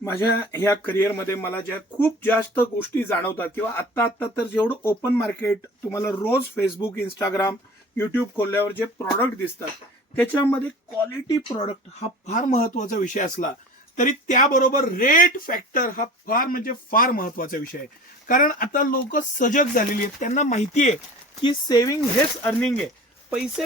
माझ्या ह्या करिअरमध्ये मला ज्या खूप जास्त गोष्टी जाणवतात किंवा आत्ता तर जेवढं ओपन मार्केट तुम्हाला रोज फेसबुक, इंस्टाग्राम, युट्यूब खोलल्यावर जे प्रॉडक्ट दिसतात त्याच्यामध्ये क्वालिटी प्रॉडक्ट हा फार महत्वाचा विषय असला तरी त्याबरोबर रेट फॅक्टर हा फार महत्वाचा विषय आहे. कारण आता लोक सजग झालेली आहेत, त्यांना माहिती आहे की सेव्हिंग हेच अर्निंग आहे. पैसे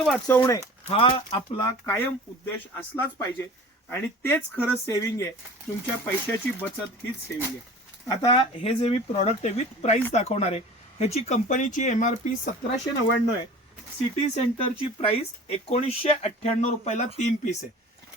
वाचवणे हा आपला कायम उद्देश असलाच पाहिजे आणि तेच खरं सेव्हिंग आहे. तुमच्या पैशाची बचत हीच सेव्हिंग आहे. आता हे जे मी प्रॉडक्ट आहे विथ प्राइस दाखवणार आहे, ह्याची कंपनीची MRP 1799 आहे. सिटी सेंटरची प्राइस 1998 रुपयाला 3 पीस आहे.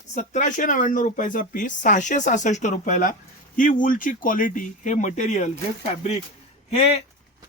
1799 रुपयाचा पीस 666 रुपयाला. ही वूलची क्वालिटी, हे मटेरियल, हे फॅब्रिक हे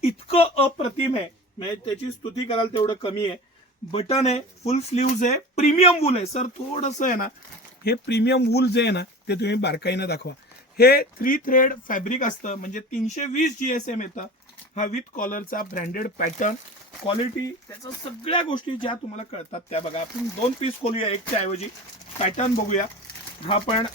इतकं अप्रतिम आहे, म्हणजे त्याची स्तुती कराल तेवढं कमी आहे. बटन आहे, फुल स्लीव्ज आहे, प्रीमियम वूल आहे. सर थोडंसं आहे ना, हे प्रीमियम वूल जे आहे ना ते तुम्ही बारकाईनं दाखवा. हे 3 थ्रेड फॅब्रिक असतं, म्हणजे 320 GSM येतं. हा विथ कॉलरचा ब्रँडेड पॅटर्न, क्वालिटी, त्याच्या सगळ्या गोष्टी ज्या तुम्हाला कळतात त्या बघा. आपण 2 पीस खोलूया एकच्या ऐवजी. पॅटर्न बघूया. हा पण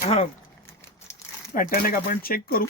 पॅटर्न एक आपण चेक करू,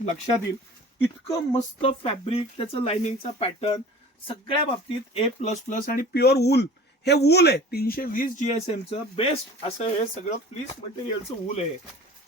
लक्षात येईल. इतकं मस्त फॅब्रिक, त्याचं लाइनिंगचा पॅटर्न, सगळ्या बाबतीत A++ आणि प्युअर वूल. हे वूल आहे 320 GSM चं बेस्ट असं हे सगळं फ्लीस मटेरियलचं वूल आहे.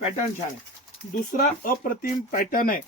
पॅटर्न छान आहे. दुसरा अप्रतिम पॅटर्न आहे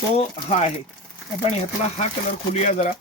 तो हा आहे. आपण ह्यातला हा कलर खोलूया जरा.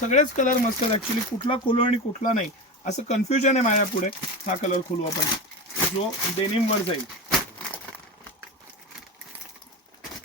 सगळेच कलर मस्त आहेत ऍक्च्युली, कुठला खोलू आणि कुठला नाही असं कन्फ्युजन आहे माझ्या पुढे. हा कलर खोलू आपण, जो डेनिम वर जाईल.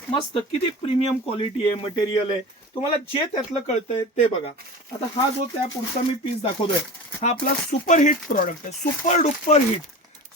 मस्त, किती प्रीमियम क्वालिटी आहे, मटेरियल आहे. तुम्हाला जे त्यातलं कळतंय ते बघा. आता हा जो त्या पुढचा मी पीस दाखवतोय हा आपला सुपर हिट प्रॉडक्ट आहे. Super duper hit.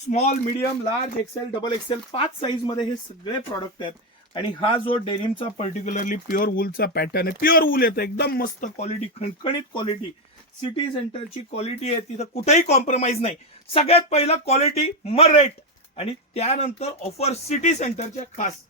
Small, medium, large, XL, XXL 5 size मध्ये हे सगळे प्रॉडक्ट आहेत. आणि हा जो डेनिमचा पर्टिक्युलरली प्युअर वूलचा पॅटर्न आहे, प्युअर वूल येतं, एकदम मस्त क्वालिटी, खणखणीत क्वालिटी. सिटी सेंटरची क्वालिटी आहे, तिथं कुठेही कॉम्प्रोमाइज नाही. सगळ्यात पहिला क्वालिटी, मग रेट, आणि त्यानंतर ऑफर सिटी सेंटरच्या खास.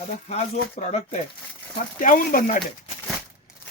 आता हा जो प्रॉडक्ट आहे हा त्याहून भन्नाट आहे.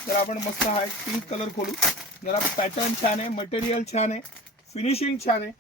तर आपण मस्त हा पिंक कलर खोलू. जरा पॅटर्न छान आहे, मटेरियल छान आहे, फिनिशिंग छान आहे.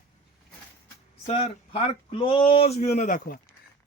सर फार क्लोज व्ह्यू न दाखवा,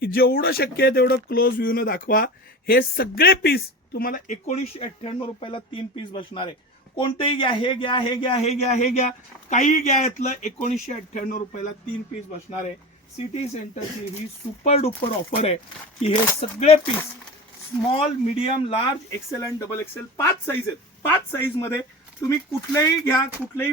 जेवढं शक्य आहे तेवढं क्लोज व्ह्यू न दाखवा. हे सगळे पीस तुम्हाला 1998 रुपयाला 3 पीस बसणार आहे. कोणतेही घ्या, हे घ्या, हे घ्या, हे घ्या, हे घ्या, काही घ्या, यातलं 1998 रुपयाला 3 पीस बसणार आहे. सिटी सेंटरची ही सुपर डुपर ऑफर आहे की हे सगळे piece small, medium, large, XL आणि XXL 5 साईज आहेत. 5 साईज मध्ये तुम्ही कुठलेही घ्या, कुठलेही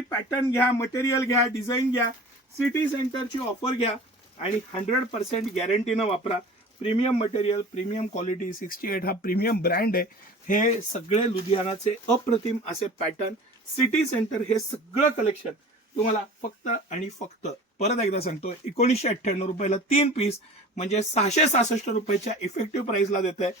पॅटर्न घ्या, मटेरियल घ्या, डिझाईन घ्या, सिटी सेंटरची ऑफर घ्या आणि 100% गॅरंटीनं वापरा. Premium material, premium quality. 68 हा प्रीमियम ब्रँड आहे. हे सगळे लुधियानाचे अप्रतिम असे पॅटर्न, सिटी सेंटर, हे सगळं कलेक्शन तुम्हाला फक्त आणि फक्त, परत एकदा सांगतो, 1998 रुपयाला 3 पीस, म्हणजे 666 रुपयाच्या इफेक्टिव्ह प्राइसला देत आहे.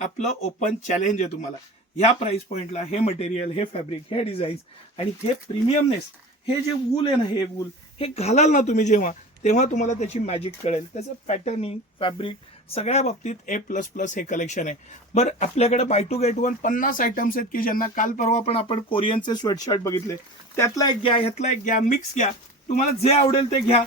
आपलं ओपन चॅलेंज आहे तुम्हाला ह्या प्राइस पॉइंटला हे मटेरियल, हे फॅब्रिक, हे डिझाईन्स आणि हे प्रीमियमनेस, हे जे वूल आहे ना, हे वूल हे घालाल ना तुम्ही जेव्हा, तेव्हा तुम्हाला त्याची मॅजिक कळेल. त्याचं पॅटर्निंग, फॅब्रिक, सगळ्या बाबतीत A++ हे कलेक्शन आहे. बरं, आपल्याकडे buy two get one 50 items आहेत की ज्यांना काल परवा पण आपण कोरियनचे स्वेटशर्ट बघितले. त्यातला एक घ्या, ह्यातला एक घ्या, मिक्स घ्या, तुम्हाला जे आवडेल ते घ्या.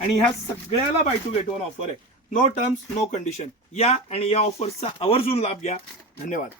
आणि ह्या सगळ्याला buy two get one offer आहे. No terms, no condition. या आणि या ऑफर्सचा आवर्जून लाभ घ्या. धन्यवाद.